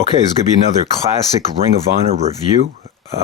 Okay, it's going to be another classic Ring of Honor review.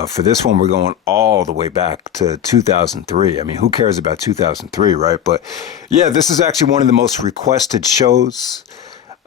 For this one, we're going all the way back to 2003. I mean, who cares about 2003, right? But yeah, this is actually one of the most requested shows.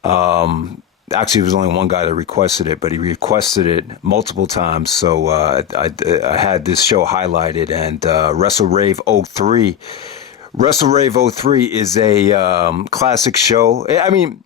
Actually, there was only one guy that requested it, but he requested it multiple times. So I had this show highlighted, and Wrestlerave 03. Wrestlerave 03 is a classic show. I mean,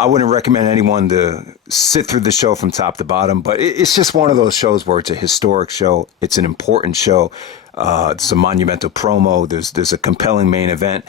I wouldn't recommend anyone to sit through the show from top to bottom, but it's just one of those shows where it's a historic show. It's an important show. It's a monumental promo. There's a compelling main event.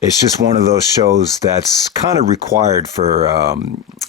It's just one of those shows that's kind of required for,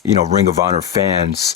Ring of Honor fans.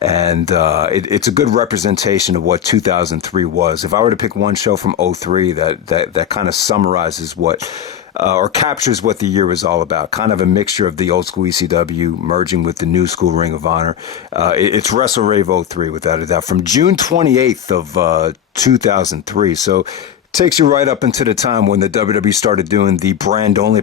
And it's a good representation of what 2003 was. If I were to pick one show from 03 that kind of summarizes what or captures what the year was all about, kind of a mixture of the old school ECW merging with the new school Ring of Honor. It's Wrestlerave 03, without a doubt, from June 28th of 2003. So takes you right up into the time when the WWE started doing the brand-only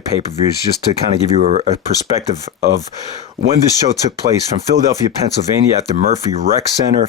pay-per-views, just to kind of give you a perspective of when this show took place, from Philadelphia, Pennsylvania at the Murphy Rec Center,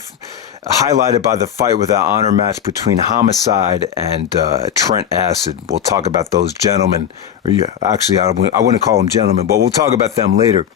highlighted by the Fight Without Honor match between Homicide and Trent Acid. We'll talk about those gentlemen. Actually, I wouldn't call them gentlemen, but we'll talk about them later,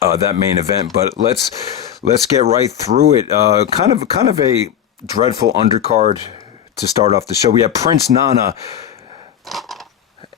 that main event. But let's get right through it. Kind of a dreadful undercard to start off the show. We have Prince Nana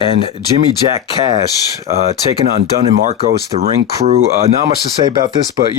and Jimmy Jack Cash taking on Dunn and Marcos, the Ring Crew. Not much to say about this, but,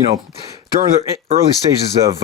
during the early stages of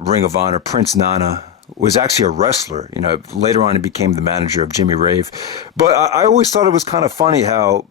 Ring of Honor, Prince Nana was actually a wrestler. Later on he became the manager of Jimmy Rave. But I always thought it was kind of funny how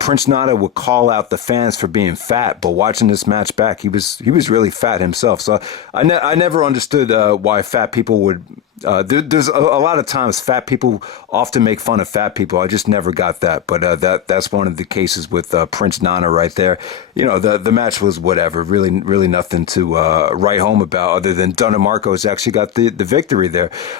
Prince Nana would call out the fans for being fat, but watching this match back, he was really fat himself. So I never understood why fat people would. There's a lot of times fat people often make fun of fat people. I just never got that, but that's one of the cases with Prince Nana right there. The match was whatever, really nothing to write home about, other than Dunn and Marcos actually got the victory there.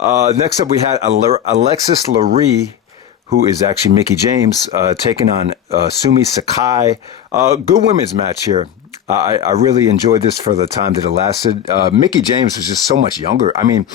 Next up, we had Alexis Laree, who is actually Mickie James, taking on Sumie Sakai. Good women's match here. I really enjoyed this for the time that it lasted. Mickie James was just so much younger. I mean,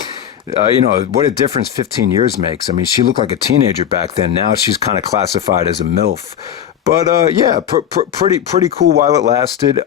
what a difference 15 years makes. I mean, she looked like a teenager back then. Now she's kind of classified as a MILF. But yeah, pretty cool while it lasted.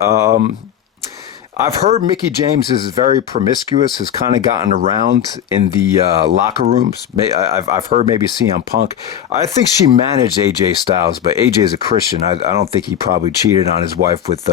I've heard Mickie James is very promiscuous, has kind of gotten around in the locker rooms. I've heard maybe CM Punk. I think she managed AJ Styles, but AJ is a Christian. I don't think he probably cheated on his wife with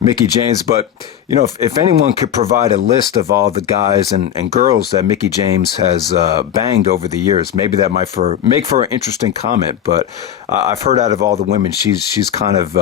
Mickie James. But, if anyone could provide a list of all the guys and girls that Mickie James has banged over the years, maybe that might make for an interesting comment. But I've heard out of all the women, she's kind of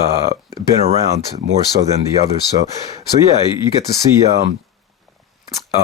been around more so than the others. So yeah, you get to see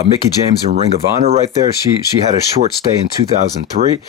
Mickie James in Ring of Honor right there. She had a short stay in 2003.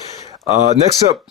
Next up,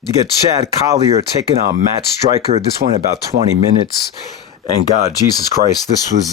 you get Chad Collyer taking on Matt Stryker. This one about 20 minutes. And God, Jesus Christ, this was,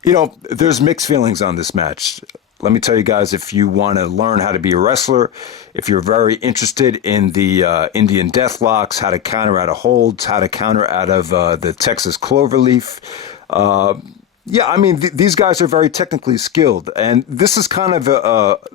there's mixed feelings on this match. Let me tell you guys, if you want to learn how to be a wrestler, if you're very interested in the Indian deathlocks, how to counter out of holds, how to counter out of the Texas cloverleaf, yeah, I mean, these guys are very technically skilled. And this is kind of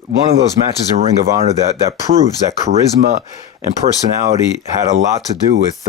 one of those matches in Ring of Honor that proves that charisma and personality had a lot to do with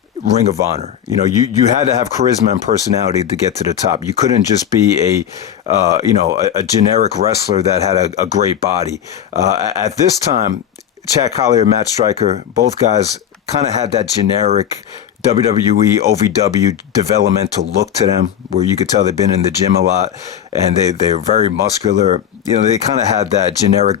Ring of Honor. You had to have charisma and personality to get to the top. You couldn't just be a generic wrestler that had a great body. At this time, Chad Collyer and Matt Stryker, both guys kind of had that generic WWE, OVW developmental look to them, where you could tell they've been in the gym a lot, and they're very muscular. They kind of had that generic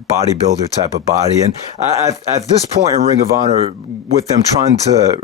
bodybuilder type of body. And at this point in Ring of Honor, with them trying to,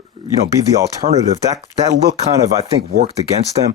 be the alternative, that look kind of, I think, worked against them.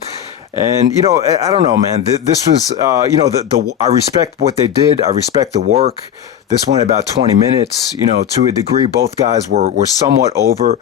And, I don't know, man. This was, I respect what they did. I respect the work. This went about 20 minutes. To a degree, both guys were somewhat over.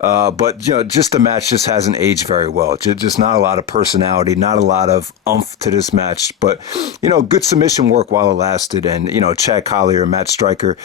But just the match just hasn't aged very well. Just not a lot of personality, not a lot of oomph to this match. But good submission work while it lasted. And Chad Collyer and Matt Stryker,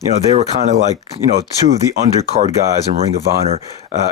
they were kind of like two of the undercard guys in Ring of Honor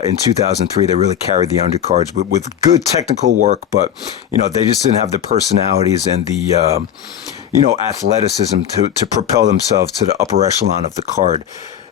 in 2003. They really carried the undercards with good technical work, but they just didn't have the personalities and the athleticism to propel themselves to the upper echelon of the card,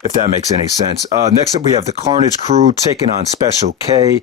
if that makes any sense. Next up, we have the Carnage crew taking on Special K.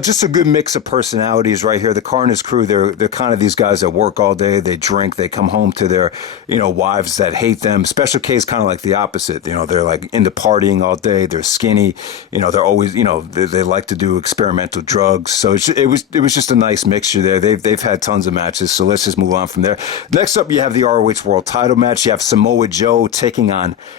Just a good mix of personalities right here. The Carnage crew, they're kind of these guys that work all day. They drink. They come home to their, wives that hate them. Special K is kind of like the opposite. They're like into partying all day. They're skinny. They're always, they like to do experimental drugs. So it was just a nice mixture there. They've had tons of matches. So let's just move on from there. Next up, you have the ROH World Title match. you have Samoa Joe taking on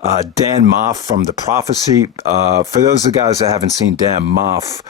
Dan Maff from The Prophecy. For those of the guys that haven't seen Dan Maff,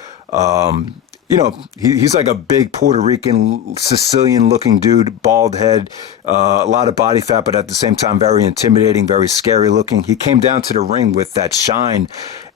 he's like a big Puerto Rican, Sicilian-looking dude, bald head, a lot of body fat, but at the same time very intimidating, very scary-looking. He came down to the ring with that Shine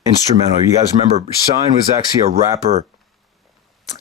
instrumental. You guys remember, Shine was actually a rapper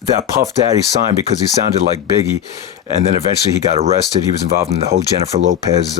that Puff Daddy signed because he sounded like Biggie, and then eventually he got arrested. He was involved in the whole Jennifer Lopez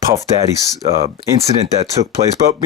Puff Daddy incident that took place, but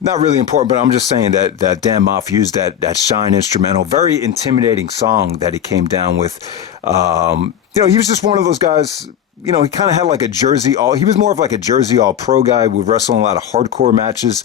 not really important. But I'm just saying that Dan Maff used that Shine instrumental, very intimidating song that he came down with. He was just one of those guys. He kind of had like a Jersey he was more of like a Jersey All Pro guy. Would wrestle in a lot of hardcore matches.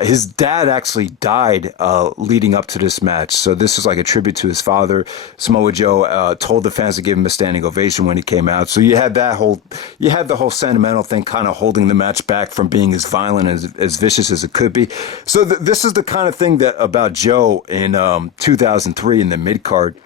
His dad actually died leading up to this match. So this is like a tribute to his father. Samoa Joe told the fans to give him a standing ovation when he came out. So you had the whole sentimental thing kind of holding the match back from being as violent as vicious as it could be. So this is the kind of thing that about Joe in 2003 in the mid card.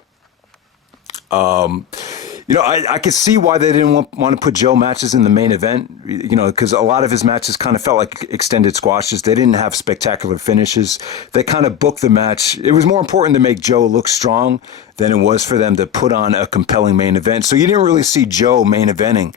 I could see why they didn't want to put Joe matches in the main event, because a lot of his matches kind of felt like extended squashes. They didn't have spectacular finishes. They kind of booked the match. It was more important to make Joe look strong than it was for them to put on a compelling main event. So you didn't really see Joe main eventing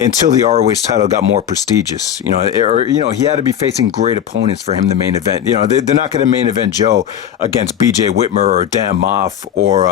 until the ROH title got more prestigious, he had to be facing great opponents for him to main event. They're not going to main event Joe against BJ Whitmer or Dan Maff or,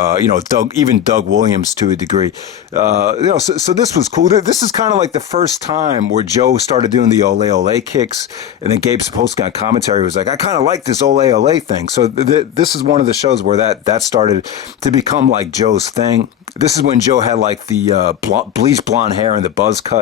Doug Williams to a degree. So this was cool. This is kind of like the first time where Joe started doing the ole ole kicks, and then Gabe Sapolsky on commentary was like, I kind of like this ole ole thing. So this is one of the shows where that started to become like Joe's thing. This is when Joe had like the bleached blonde hair and the buzz cut.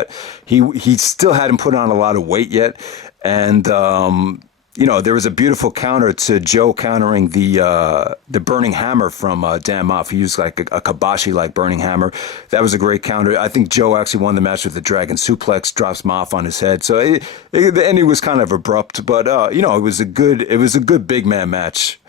He still hadn't put on a lot of weight yet, and there was a beautiful counter to Joe countering the burning hammer from Dan Maff. He used like a Kabashi like burning hammer. That was a great counter. I think Joe actually won the match with the dragon suplex, drops Maff on his head. So the ending was kind of abrupt, but it was a good big man match.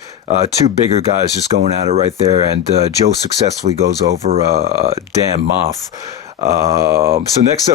Two bigger guys just going at it right there, and Joe successfully goes over Dan Maff. So next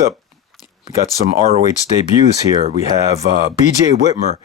up, we got some ROH debuts here. We have BJ Whitmer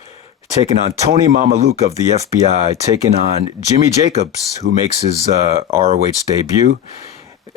taking on Tony Mamauke of the FBI, taking on Jimmy Jacobs, who makes his ROH debut,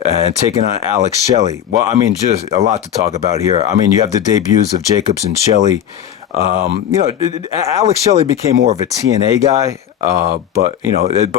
and taking on Alex Shelley. Well, just a lot to talk about here. You have the debuts of Jacobs and Shelley. Alex Shelley became more of a TNA guy, but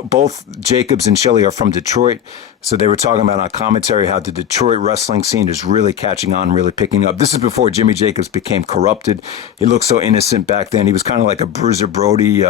both Jacobs and Shelley are from Detroit. So they were talking about on commentary how the Detroit wrestling scene is really catching on, really picking up. This is before Jimmy Jacobs became corrupted. He looked so innocent back then. He was kind of like a Bruiser Brody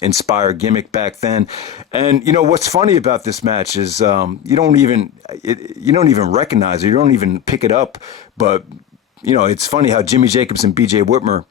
inspired gimmick back then. And what's funny about this match is you don't even recognize it. You don't even pick it up. But it's funny how Jimmy Jacobs and BJ Whitmer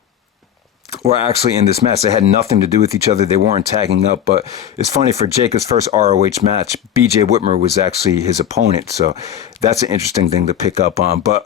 were actually in this match. They had nothing to do with each other. They weren't tagging up, but it's funny, for Jacobs' first ROH match, BJ Whitmer was actually his opponent. So that's an interesting thing to pick up on. But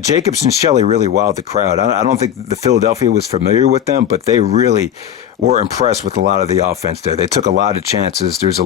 Jacobs and Shelley really wowed the crowd. I don't think the Philadelphia was familiar with them, but they really were impressed with a lot of the offense there. They took a lot of chances. There was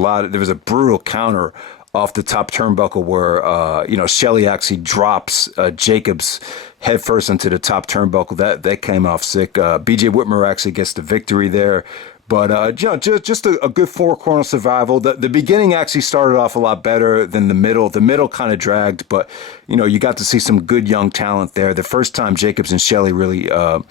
a brutal counter off the top turnbuckle where Shelley actually drops Jacobs headfirst into the top turnbuckle. That came off sick. BJ Whitmer actually gets the victory there. But just a good four-corner survival. The beginning actually started off a lot better than the middle. The middle kind of dragged, but you got to see some good young talent there. The first time Jacobs and Shelley really,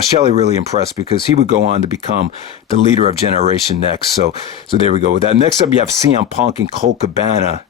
Shelley really impressed because he would go on to become the leader of Generation Next. So there we go with that. Next up, you have CM Punk and Colt Cabana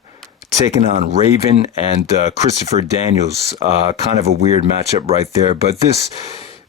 taking on Raven and Christopher Daniels. Kind of a weird matchup right there, but this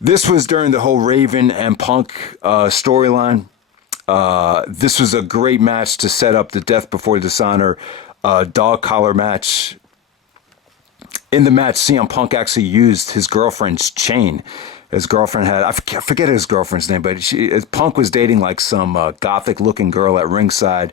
was during the whole Raven and Punk storyline. This was a great match to set up the Death Before Dishonor dog collar match. In the match, CM Punk actually used his girlfriend's chain. His girlfriend had, I forget his girlfriend's name, but Punk was dating like some gothic looking girl at ringside.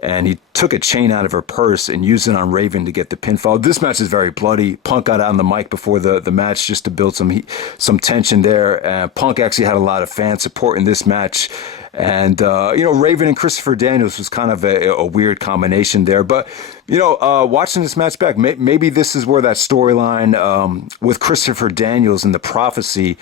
And he took a chain out of her purse and used it on Raven to get the pinfall. This match is very bloody. Punk got out on the mic before the match just to build some tension there. Punk actually had a lot of fan support in this match. And, Raven and Christopher Daniels was kind of a weird combination there. But, watching this match back, maybe this is where that storyline with Christopher Daniels and the prophecy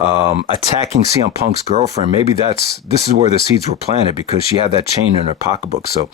attacking CM Punk's girlfriend. Maybe this is where the seeds were planted because she had that chain in her pocketbook. So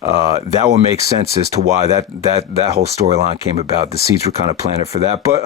that would make sense as to why that whole storyline came about. The seeds were kind of planted for that. But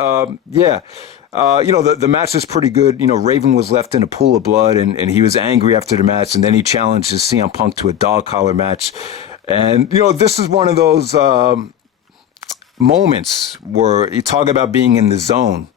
the match was pretty good. Raven was left in a pool of blood and he was angry after the match. And then he challenges CM Punk to a dog collar match. And, this is one of those moments where you talk about being in the zone.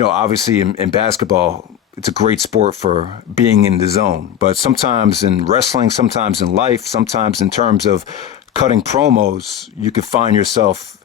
Obviously in basketball, it's a great sport for being in the zone. But sometimes in wrestling, sometimes in life, sometimes in terms of cutting promos, you could find yourself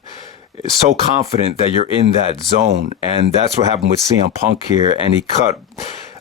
so confident that you're in that zone. And that's what happened with CM Punk here. And he cut,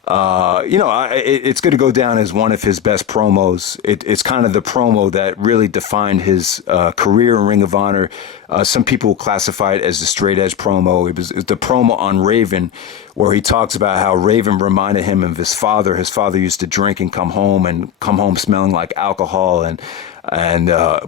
it's going to go down as one of his best promos. It's kind of the promo that really defined his career in Ring of Honor. Some people will classify it as the straight edge promo. It was the promo on Raven where he talks about how Raven reminded him of his father. His father used to drink and come home smelling like alcohol. And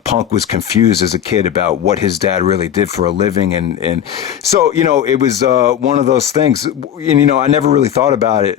Punk was confused as a kid about what his dad really did for a living. And so, it was one of those things. And, I never really thought about it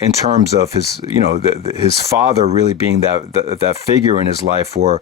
in terms of his, his father really being that figure in his life where,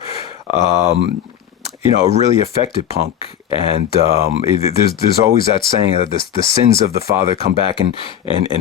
really affected Punk. And there's always that saying that the sins of the father come back and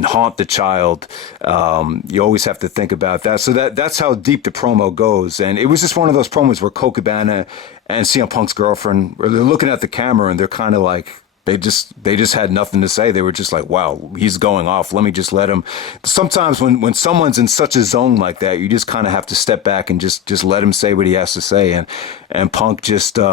haunt the child. You always have to think about that. So that's how deep the promo goes. And it was just one of those promos where Colt Cabana and CM Punk's girlfriend, they're looking at the camera and they're kind of like, they just had nothing to say. They were just like, wow, he's going off. Let me just let him. Sometimes when someone's in such a zone like that, you just kind of have to step back and just let him say what he has to say. And Punk just, there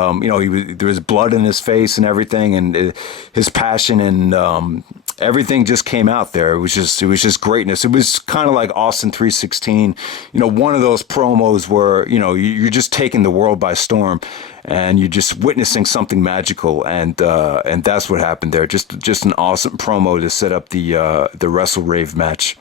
was blood in his face and everything, and his passion and everything just came out there. It was just greatness. It was kind of like Austin 316, one of those promos where, you're just taking the world by storm. And you're just witnessing something magical, and that's what happened there. Just an awesome promo to set up the Wrestlerave match,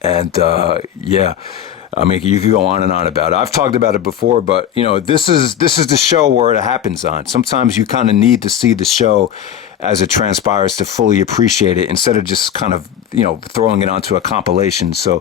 and I mean you could go on and on about it. I've talked about it before, but this is the show where it happens on. Sometimes you kind of need to see the show as it transpires to fully appreciate it instead of just kind of throwing it onto a compilation. So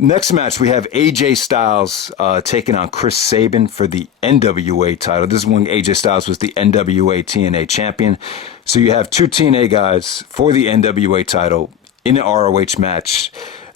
next match we have AJ Styles taking on Chris Sabin for the NWA title. This is when AJ Styles was the NWA TNA champion. So you have two TNA guys for the NWA title in an ROH match.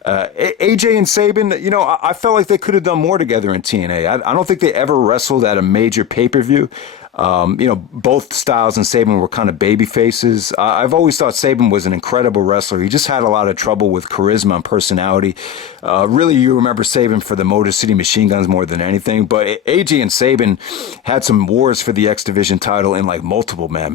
AJ and Sabin, I felt like they could have done more together in TNA. I don't think they ever wrestled at a major pay-per-view. Both Styles and Sabin were kind of baby faces. I've always thought Sabin was an incredible wrestler. He just had a lot of trouble with charisma and personality. Really, you remember Sabin for the Motor City Machine Guns more than anything. But AJ and Sabin had some wars for the X Division title in like multiple man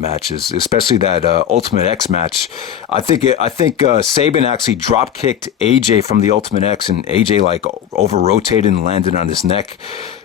matches, especially that Ultimate X match. I think Sabin actually drop kicked AJ from the Ultimate X, and AJ like over rotated and landed on his neck.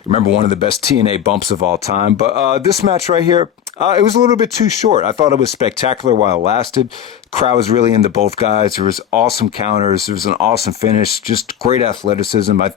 Remember, one of the best TNA bumps of all time. But this match right here, It was a little bit too short. I thought it was spectacular while it lasted. Crowd was really into both guys. There was awesome counters. There was an awesome finish. Just great athleticism. I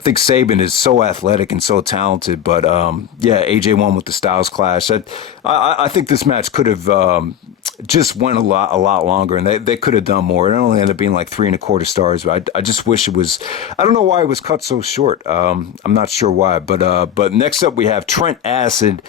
think Sabin is so athletic and so talented. But yeah, AJ won with the Styles Clash. I think this match could have just went a lot longer, and they could have done more. It only ended up being like 3.25 stars. But I just wish it was. I don't know why it was cut so short. I'm not sure why. But next up we have Trent Acid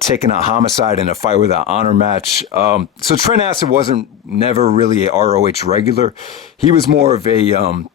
taking out Homicide in a Fight Without Honor match. So Trent Acid wasn't never really a ROH regular. He was more of a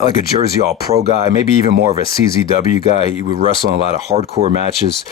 like a Jersey All-Pro guy, maybe even more of a CZW guy. He would wrestle in a lot of hardcore matches.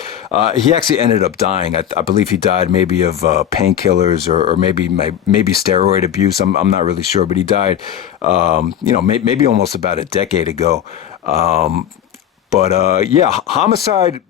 He actually ended up dying. I believe he died maybe of painkillers or maybe steroid abuse. I'm not really sure, but he died, maybe almost about a decade ago. Yeah, Homicide,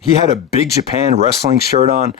he had a Big Japan wrestling shirt on.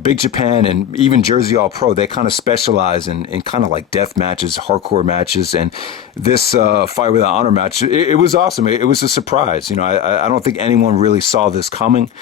Big Japan and even Jersey All Pro, they kind of specialize in kind of like death matches, hardcore matches. And this Fight Without Honor match, it was awesome. It was a surprise. I don't think anyone really saw this coming.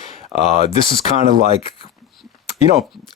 This is kind of like,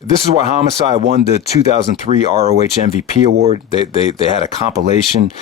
this is why Homicide won the 2003 ROH MVP award. They had a compilation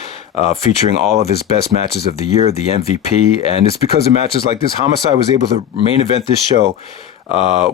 featuring all of his best matches of the year, the MVP. And it's because of matches like this, Homicide was able to main event this show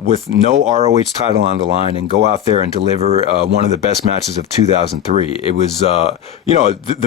with no ROH title on the line and go out there and deliver one of the best matches of 2003. It was, the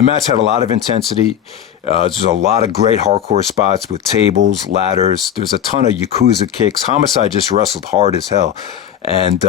match had a lot of intensity. There's a lot of great hardcore spots with tables, ladders. There's a ton of Yakuza kicks. Homicide just wrestled hard as hell. And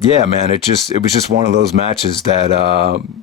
yeah, man, it was just one of those matches that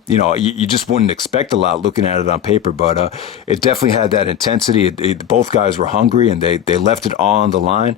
you just wouldn't expect a lot looking at it on paper, but it definitely had that intensity. Both guys were hungry, and they left it all on the line.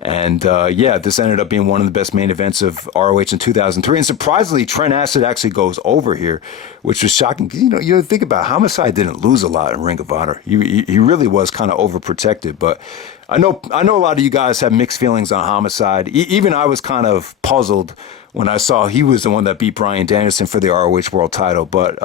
And yeah, this ended up being one of the best main events of ROH in 2003. And surprisingly, Trent Acid actually goes over here, which was shocking. You think about it, Homicide didn't lose a lot in Ring of Honor. He really was kind of overprotected. But I know a lot of you guys have mixed feelings on Homicide. Even I was kind of puzzled when I saw he was the one that beat Bryan Danielson for the ROH World title. But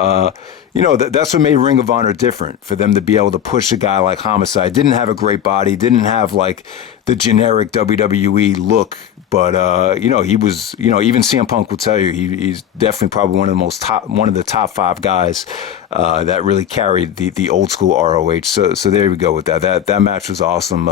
that's what made Ring of Honor different, for them to be able to push a guy like Homicide. Didn't have a great body, didn't have like the generic WWE look, but he was, even CM Punk will tell you he's definitely probably one of the top 5 guys that really carried the old school ROH. So there we go with that. That match was awesome.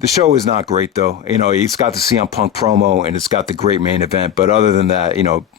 The show is not great, though. It's got the CM Punk promo and it's got the great main event. But other than that,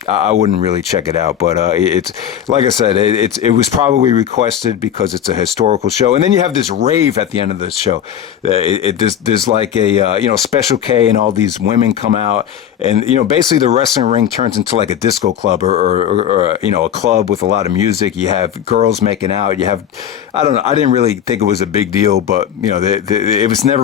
I wouldn't really check it out. But it's like I said, it was probably requested because it's a historical show. And then you have this rave at the end of the show. There's like a Special K and all these women come out, and basically the wrestling ring turns into like a disco club or a club with a lot of music. You have girls making out. You have, I don't know. I didn't really think it was a big deal, but it was never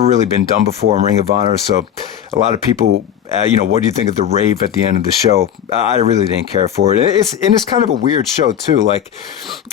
really been done before in Ring of Honor. So a lot of people, what do you think of the rave at the end of the show? I really didn't care for it. It's kind of a weird show too. Like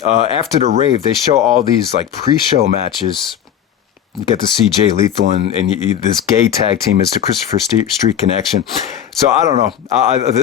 after the rave, they show all these like pre-show matches. You get to see Jay Lethal and this gay tag team is the Christopher Street Connection. So I don't know.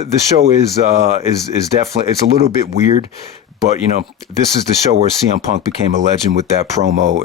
The show is definitely, it's a little bit weird. But, this is the show where CM Punk became a legend with that promo.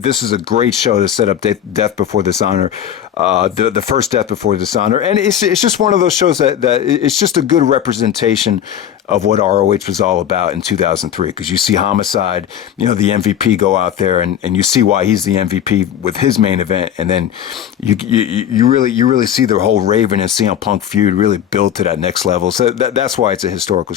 This is a great show to set up Death Before Dishonor, the first Death Before Dishonor. And it's just one of those shows that it's just a good representation of what ROH was all about in 2003, because you see Homicide, the MVP, go out there and you see why he's the MVP with his main event, and then you really see the whole Raven and CM Punk feud really built to that next level. So that's why it's a historical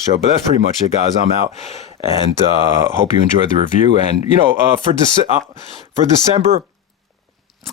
show. But that's pretty much it, guys. I'm out, and hope you enjoyed the review. And for December,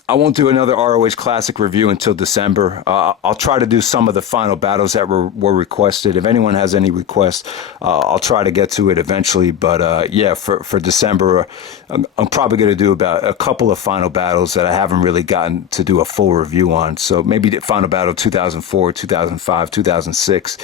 I won't do another ROH Classic review until December. I'll try to do some of the final battles that were requested. If anyone has any requests, I'll try to get to it eventually. But yeah, for December, I'm probably going to do about a couple of final battles that I haven't really gotten to do a full review on. So maybe the final battle 2004, 2005, 2006.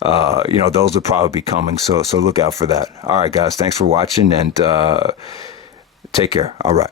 Those will probably be coming. So look out for that. All right, guys. Thanks for watching, and take care. All right.